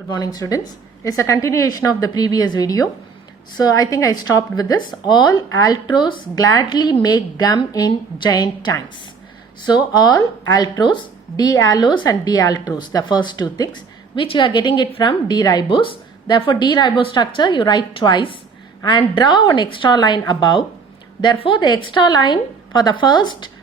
Good morning students. It's a continuation of the previous video. So I think I stopped with this. All altros gladly make gum in giant tanks. So all altros, D-allose and D-altros, the first two things, which you are getting it from D-ribose. Therefore D-ribose structure you write twice and draw an extra line above. Therefore the extra line for the first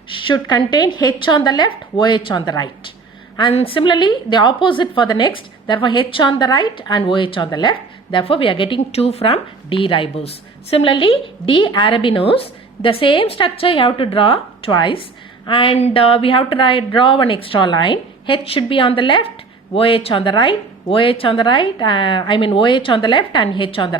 should contain H on the left, OH on the right. And similarly the opposite for the next, therefore H on the right and OH on the left. Therefore we are getting 2 from D-ribose. Similarly D-arabinose, the same structure you have to draw twice and we have to draw one extra line. H should be on the left, OH on the right, OH on the right, OH on the left and H on the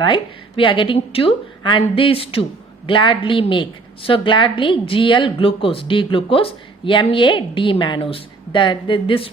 right. We are getting 2 and these two gladly make. So gladly GL glucose, D glucose, MA D mannose. This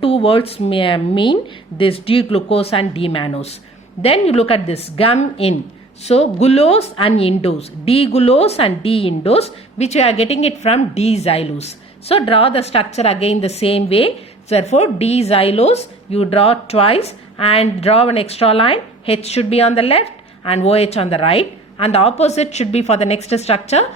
two words mean this D glucose and D mannose. Then you look at this gum in. So gulose and indose, D gulose and D indose, which we are getting it from D xylose. So draw the structure again the same way. Therefore D xylose you draw twice and draw an extra line. H should be on the left and OH on the right. And the opposite should be for the next structure.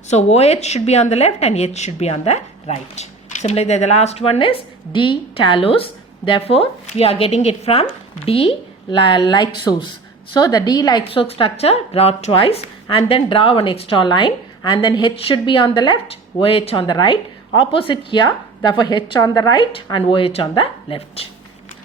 So OH should be on the left and H should be on the right. Similarly, the last one is D-talose. Therefore, we are getting it from D-lyxose. So the D-lyxose structure, draw twice and then draw one extra line. And then H should be on the left, OH on the right. Opposite here, therefore H on the right and OH on the left.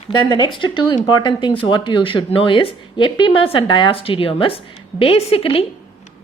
Then the next two important things what you should know is epimers and diastereomers. Basically,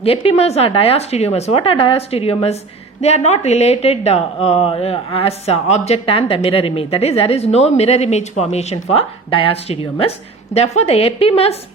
epimers are diastereomers. What are diastereomers? They are not related as object and the mirror image. That is, there is no mirror image formation for diastereomers. Therefore, the epimers,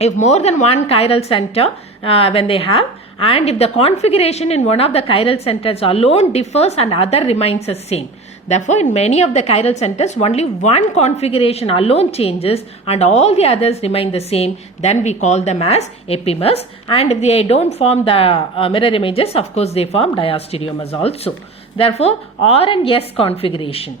if more than one chiral center when they have, and if the configuration in one of the chiral centers alone differs and other remains the same. Therefore, in many of the chiral centers, only one configuration alone changes and all the others remain the same. Then we call them as epimers. And if they don't form the mirror images, of course, they form diastereomers also. Therefore, R and S configuration.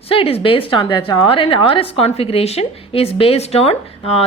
So it is based on that. R and RS configuration is based on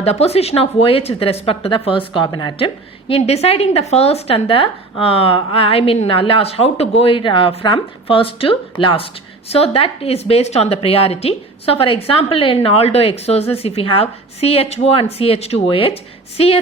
the position of OH with respect to the first carbon atom. In deciding the first and the last, how to go it from first to last. So that is based on the priority. So for example, in aldohexoses, if we have CHO and CH2OH,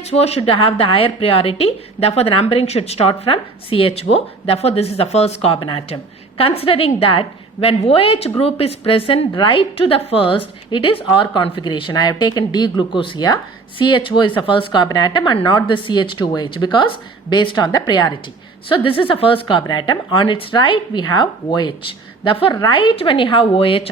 CHO should have the higher priority. Therefore, the numbering should start from CHO. Therefore, this is the first carbon atom. Considering that when OH group is present right to the first, it is R configuration. I have taken D glucose here. CHO is the first carbon atom and not the CH2OH because based on the priority. So this is the first carbon atom. On its right, we have OH. Therefore, right when you have OH,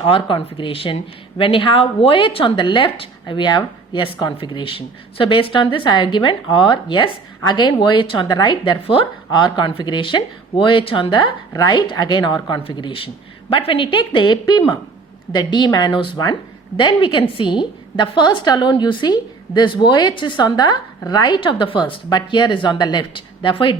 R configuration. When you have OH on the left, we have S configuration. So based on this, I have given R, S. Again OH on the right, therefore R configuration. OH on the right, again R configuration. But when you take the epimer, the D mannose one, then we can see the first alone, you see this OH is on the right of the first, but here is on the left. Therefore, it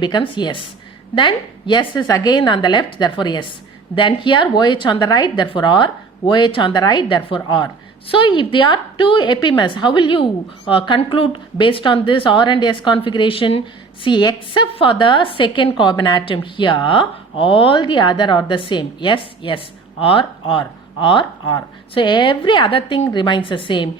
becomes S. Then S is again on the left, therefore S. Then here OH on the right, therefore R. OH on the right, therefore R. So if there are two epimers, how will you conclude based on this R and S configuration? See, except for the second carbon atom here, all the other are the same. S, S, R, R, R, R. So every other thing remains the same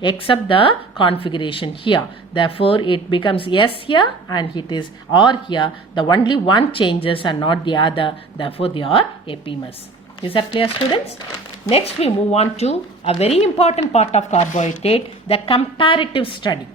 except the configuration here. Therefore, it becomes S here and it is R here. The only one changes and not the other. Therefore, they are epimers. Is that clear, students? Next, we move on to a very important part of carbohydrate, the comparative study.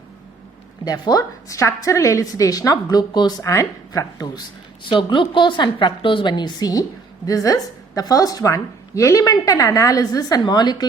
Therefore, structural elucidation of glucose and fructose. So, glucose and fructose, when you see, this is the first one, elemental analysis and molecular